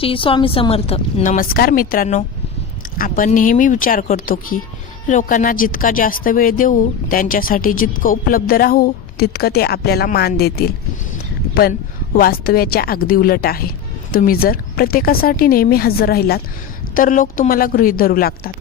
श्री स्वामी समर्थ. नमस्कार मित्रांनो. आपण नेहमी विचार करतो की लोकांना जितका जास्त वेळ देऊ, त्यांच्यासाठी जितकं उपलब्ध राहू, तितकं ते आपल्याला मान देतील. पण वास्तव्याच्या अगदी उलट आहे. तुम्ही जर प्रत्येकासाठी नेहमी हजर राहिलात तर लोक तुम्हाला गृहीत धरू लागतात.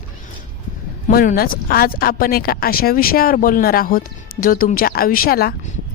म्हणूनच आज आपण एका अशा विषयावर बोलणार आहोत जो तुमच्या आयुष्याला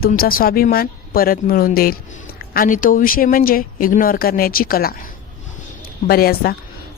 तुमचा स्वाभिमान परत मिळवून देईल. आणि तो विषय म्हणजे इग्नोर करण्याची कला. बऱ्याचदा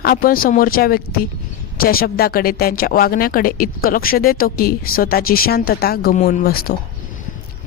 आपण समोरच्या व्यक्तीच्या शब्दाकडे, त्यांच्या वागण्याकडे इतकं लक्ष देतो की स्वतःची शांतता गमावून बसतो.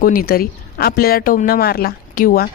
कोणीतरी आपल्याला टोमणा मारला किंवा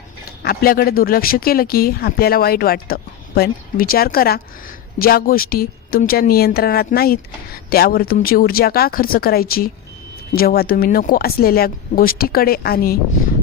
आपल्याकडे दुर्लक्ष केलं की आपल्याला वाईट वाटतं. पण विचार करा, ज्या गोष्टी तुमच्या नियंत्रणात नाहीत त्यावर तुमची ऊर्जा का खर्च करायची? जेव्हा तुम्ही नको असलेल्या गोष्टीकडे आणि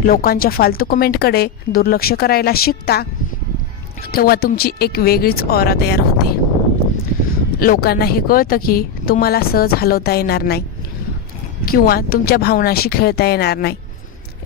लोकांच्या फालतू कमेंटकडे दुर्लक्ष करायला शिकता, तेव्हा तुमची एक वेगळीच ऑरा तयार होते. लोकांना हे कळतं की तुम्हाला सहज हलवता येणार नाही किंवा तुमच्या भावनाशी खेळता येणार नाही.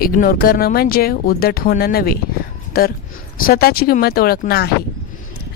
इग्नोर करणं म्हणजे उद्धट होणं नव्हे, तर स्वतःची किंमत ओळखणं आहे.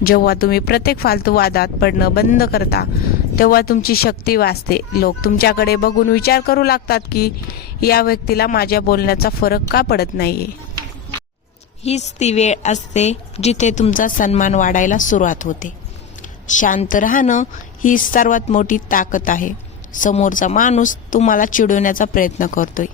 जेव्हा तुम्ही प्रत्येक फालतू वादात पडणं बंद करता, तेव्हा तुमची शक्ती वाचते. लोक तुमच्याकडे बघून विचार करू लागतात की या व्यक्तीला माझ्या बोलण्याचा फरक का पडत नाहीये. हीच ती वेळ असते जिथे तुमचा सन्मान वाढायला सुरुवात होते. शांत राहणं ही सर्वात मोठी ताकद आहे. समोरचा माणूस तुम्हाला चिडवण्याचा प्रयत्न करतोय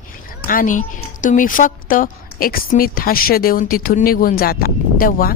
आणि तुम्ही फक्त एक स्मित हास्य देऊन तिथून निघून जाता, तेव्हा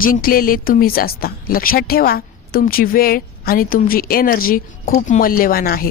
जिंकलेले तुम्हीच असता. लक्षात ठेवा, तुमची वेळ आणि तुमची एनर्जी खूप मौल्यवान आहे.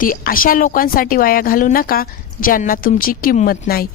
ती अशा लोकांसाठी वाया घालू नका ज्यांना तुमची किंमत नाही.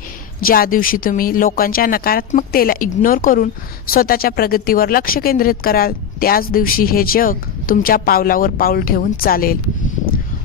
ज्या दिवशी तुम्ही लोकांच्या नकारात्मकतेला इग्नोर करून स्वतःच्या प्रगतीवर लक्ष केंद्रित कराल, त्याच दिवशी हे जग तुमच्या पावलावर पाऊल ठेवून चालेल.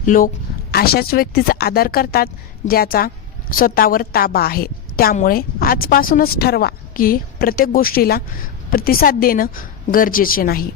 लोक अशाच व्यक्तीचा आदर करतात ज्याचा स्वतःवर ताबा आहे. त्यामुळे आजपासूनच ठरवा की प्रत्येक गोष्टीला प्रतिसाद देणं गरजेचे नाही.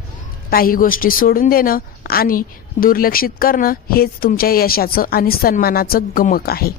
काही गोष्टी सोडून देणं आणि दुर्लक्षित करणं हेच तुमच्या यशाचं आणि सन्मानाचं गमक आहे.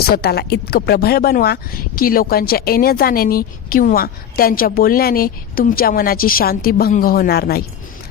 स्वतःला इतकं प्रबळ बनवा की लोकांच्या येण्या जाण्याने किंवा त्यांच्या बोलण्याने तुमच्या मनाची शांती भंग होणार नाही.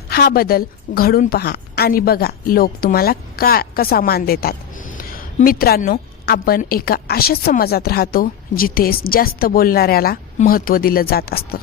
हा बदल घडून पहा आणि बघा लोक तुम्हाला कसा मान देतात. मित्रांनो, आपण एका अशाच समाजात राहतो जिथे जास्त बोलणाऱ्याला महत्त्व दिलं जात असतं.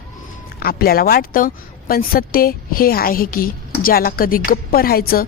आपल्याला वाटतं, पण सत्य हे आहे की ज्याला कधी गप्प राहायचं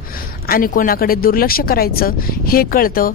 आणि कोणाकडे दुर्लक्ष करायचं हे कळतं,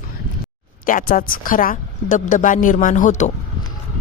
त्याचाच खरा दबदबा निर्माण होतो.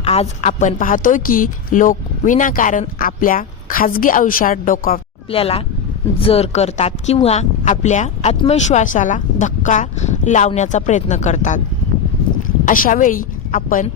आज आपण पाहतोय की लोक विनाकारण आपल्या खाजगी आयुष्यात डोकं आपल्याला जर करतात किंवा आपल्या आत्मविश्वासाला धक्का लावण्याचा प्रयत्न करतात. अशा वेळी आपण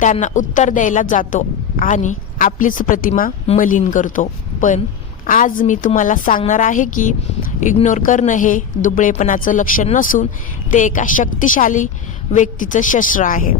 त्यांना उत्तर द्यायला जातो आणि आपलीच प्रतिमा मलिन करतो. पण आज मी तुम्हाला सांगणार आहे की इग्नोर करणं हे दुबळेपणाचं लक्षण नसून ते एका शक्तिशाली व्यक्तीचं शस्त्र आहे.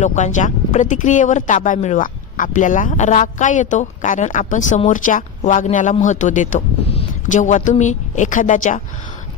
लोकांच्या प्रतिक्रियेवर ताबा मिळवा. आपल्याला राग का येतो? कारण आपण समोरच्या वागण्याला महत्त्व देतो. जेव्हा तुम्ही एखाद्याच्या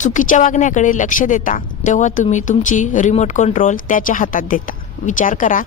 चुकीच्या वागण्याकडे लक्ष देता, तेव्हा तुम्ही तुमची रिमोट कंट्रोल त्याच्या हातात देता. विचार करा,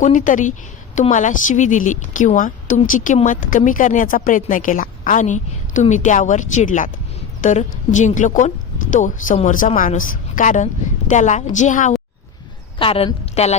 कोणीतरी तुम्हाला शिवी दिली किंवा तुमची किंमत कमी करण्याचा प्रयत्न केला आणि तुम्ही त्यावर चिडलात, तर जिंकलं कोण? तो समोरचा माणूस. कारण त्याला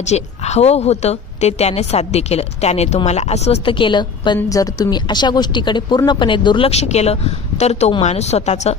जे हवं होतं ते त्याने साध्य केलं. त्याने तुम्हाला अस्वस्थ केलं. पण जर तुम्ही अशा गोष्टीकडे पूर्णपणे दुर्लक्ष केलं तर तो माणूस स्वतःचं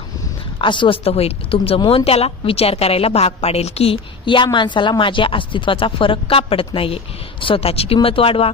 अस्वस्थ होईल. तुमचं मन त्याला विचार करायला भाग पाडेल की या माणसाला माझ्या अस्तित्वाचा फरक का पडत नाहीये. स्वतःची किंमत वाढवा.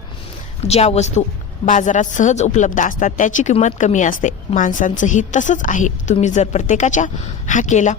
ज्या वस्तू बाजारात सहज उपलब्ध असतात त्याची किंमत कमी असते. माणसांचंही तसंच आहे. तुम्ही जर प्रत्येकाच्या हाकेला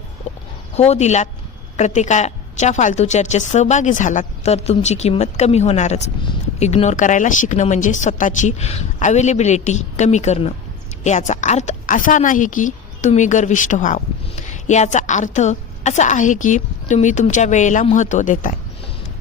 हो दिलात, प्रत्येकाच्या फालतू चर्चेत सहभागी झालात, तर तुमची किंमत कमी होणारच. इग्नोर करायला शिकणं म्हणजे स्वतःची अवेलेबिलिटी कमी करणं. याचा अर्थ असा नाही की तुम्ही गर्विष्ठ व्हावं. याचा अर्थ असा आहे की तुम्ही तुमच्या वेळेला महत्त्व देताय.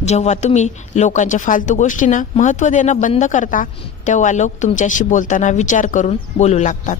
जेव्हा तुम्ही लोकांच्या फालतू गोष्टींना महत्त्व देणं बंद करता, तेव्हा लोक तुमच्याशी बोलताना विचार करून बोलू लागतात.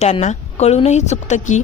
त्यांना कळूनही चुकतं की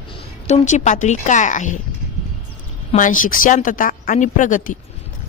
तुमची पातळी काय आहे. मानसिक शांतता आणि प्रगती.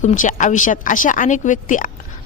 तुमच्या आयुष्यात अशा अनेक व्यक्ती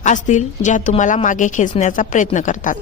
असतील ज्या तुम्हाला मागे खेचण्याचा प्रयत्न करतात.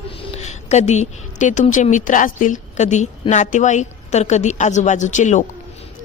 कधी ते तुमचे मित्र असतील, कधी नातेवाईक, तर कधी आजूबाजूचे लोक.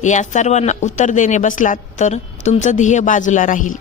या सर्वांना उत्तर देणे बसलात तर तुमचं ध्येय बाजूला राहील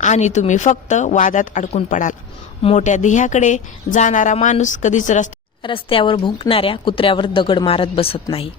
आणि तुम्ही फक्त वादात अडकून पडाल. मोठ्या ध्येयाकडे जाणारा माणूस कधीच रस्त्यावर भुंकणाऱ्या कुत्र्यावर दगड मारत बसत नाही.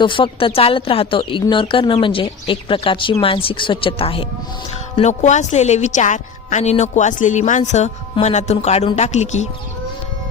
तो फक्त चालत राहतो. इग्नोर करणं म्हणजे एक प्रकारची मानसिक स्वच्छता आहे. नको असलेले विचार आणि नको असलेली माणसं मनातून काढून टाकली की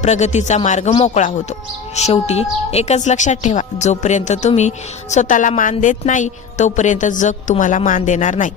प्रगतीचा मार्ग मोकळा होतो. शेवटी एकच लक्षात ठेवा, जोपर्यंत तुम्ही स्वतःला मान देत नाही तोपर्यंत जग तुम्हाला मान देणार नाही.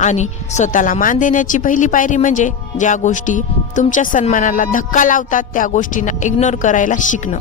आणि स्वतःला मान देण्याची पहिली पायरी म्हणजे ज्या गोष्टी तुमच्या सन्मानाला धक्का लावतात त्या गोष्टींना इग्नोर करायला शिकणं.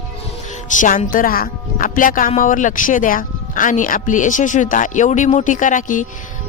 शांत राहा, आपल्या कामावर लक्ष द्या आणि आपली यशस्वीता एवढी मोठी करा की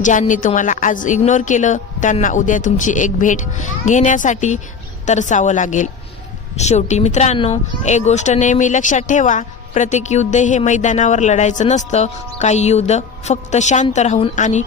ज्यांनी तुम्हाला आज इग्नोर केलं त्यांना उद्या तुमची एक भेट घेण्यासाठी तरसावं लागेल. शेवटी मित्रांनो, एक गोष्ट नेहमी लक्षात ठेवा, प्रत्येक युद्ध हे मैदानावर लढायचं नसतं. काही युद्ध फक्त शांत राहून आणि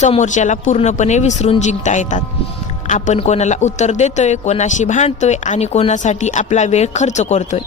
समोरच्याला पूर्णपणे विसरून जिंकता येतात. आपण कोणाला उत्तर देतोय, कोणाशी भांडतोय आणि कोणासाठी आपला वेळ खर्च करतोय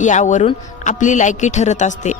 यावरून आपली लायकी ठरत असते.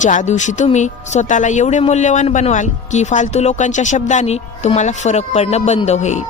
ज्या दिवशी तुम्ही स्वतःला एवढे मूल्यवान बनवाल की फालतू लोकांच्या शब्दांनी तुम्हाला फरक पडणं बंद होईल.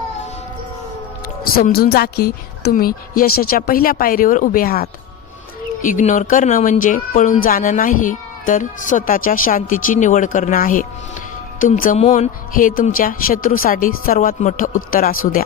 समजून जा की तुम्ही यशाच्या पहिल्या पायरीवर उभे आहात. इग्नोर करणं म्हणजे पळून जाणं नाही, तर स्वतःच्या शांतीची निवड करणं आहे. तुमचं मौन हे तुमच्या शत्रूसाठी सर्वात मोठं उत्तर असू द्या.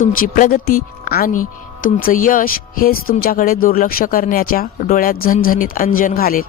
तुमची प्रगती आणि तुमचं यश हेच तुमच्याकडे दुर्लक्ष करण्याच्या डोळ्यात झणझणीत अंजन घालेल.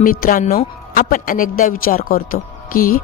मित्रांनो, आपण अनेकदा विचार करतो की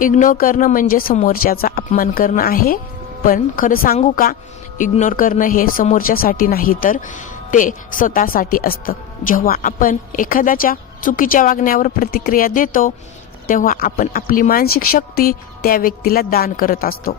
इग्नोर करणं म्हणजे समोरच्याचा अपमान करणं आहे. पण खरं सांगू का, इग्नोर करणं हे समोरच्यासाठी नाही तर ते स्वतःसाठी असतं. जेव्हा आपण एखाद्याच्या चुकीच्या वागण्यावर प्रतिक्रिया देतो तेव्हा आपण आपली मानसिक शक्ती त्या व्यक्तीला दान करत असतो.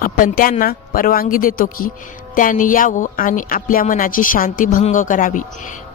आपण त्यांना परवानगी देतो की त्यांनी यावं आणि आपल्या मनाची शांती भंग करावी.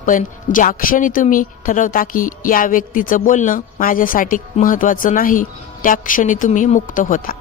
पण ज्या क्षणी तुम्ही ठरवता की या व्यक्तीचं बोलणं माझ्यासाठी महत्त्वाचं नाही, त्या क्षणी तुम्ही मुक्त होता.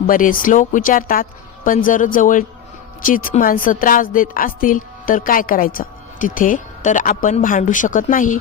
बरेच लोक विचारतात, पण जर जवळचीच माणसं त्रास देत असतील तर काय करायचं? तिथे तर आपण भांडू शकत नाही.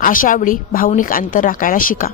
अशा वेळी भावनिक अंतर राखायला शिका.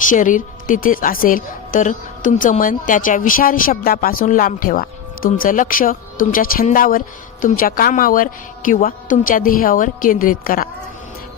शरीर तिथेच असेल तर तुमचं मन त्याच्या विषारी शब्दापासून लांब ठेवा. तुमचं लक्ष तुमच्या छंदावर, तुमच्या कामावर किंवा तुमच्या ध्येयावर केंद्रित करा.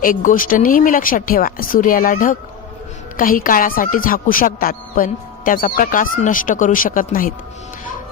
एक गोष्ट नेहमी लक्षात ठेवा, सूर्याला ढग काही काळासाठी झाकू शकतात पण त्याचा प्रकाश नष्ट करू शकत नाहीत.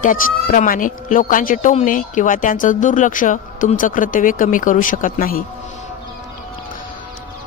त्याचप्रमाणे लोकांचे टोमणे किंवा त्यांचं दुर्लक्ष तुमचं कर्तव्य कमी करू शकत नाही.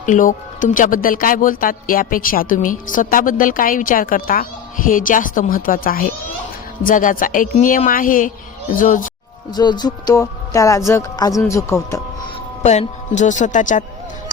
लोक तुमच्याबद्दल काय बोलतात यापेक्षा तुम्ही स्वतःबद्दल काय विचार करता हे जास्त महत्त्वाचं आहे. जगाचा एक नियम आहे, जो झुकतो त्याला जग अजून झुकवतं. पण जो स्वतःच्या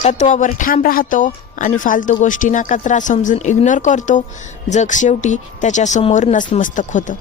तत्वावर ठाम राहतो आणि फालतू गोष्टींना कचरा समजून इग्नोर करतो, जग शेवटी त्याच्यासमोर नतमस्तक होतं.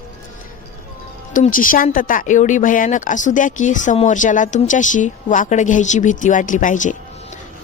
तुमची शांतता एवढी भयानक असू द्या की समोरच्याला तुमच्याशी वाकडं घ्यायची भीती वाटली पाहिजे.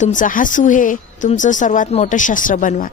तुमचं हसू हे तुमचं सर्वात मोठं शस्त्र बनवा,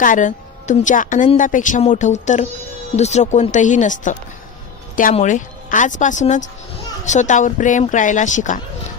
कारण तुमच्या आनंदापेक्षा मोठं उत्तर दुसरं कोणतंही नसतं. त्यामुळे आजपासूनच स्वतःवर प्रेम करायला शिका,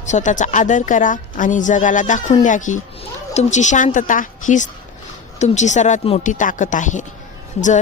स्वतःचा आदर करा आणि जगाला दाखवून द्या की तुमची शांतता हीच तुमची सर्वात मोठी ताकद आहे. जर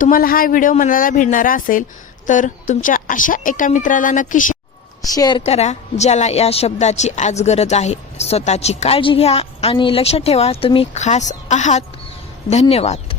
तुम्हाला हा व्हिडिओ मनाला भिडणारा असेल तर तुमच्या अशा एका मित्राला नक्की शेअर करा ज्याला या शब्दाची आज गरज आहे. स्वतःची काळजी घ्या आणि लक्षात ठेवा, तुम्ही खास आहात. धन्यवाद.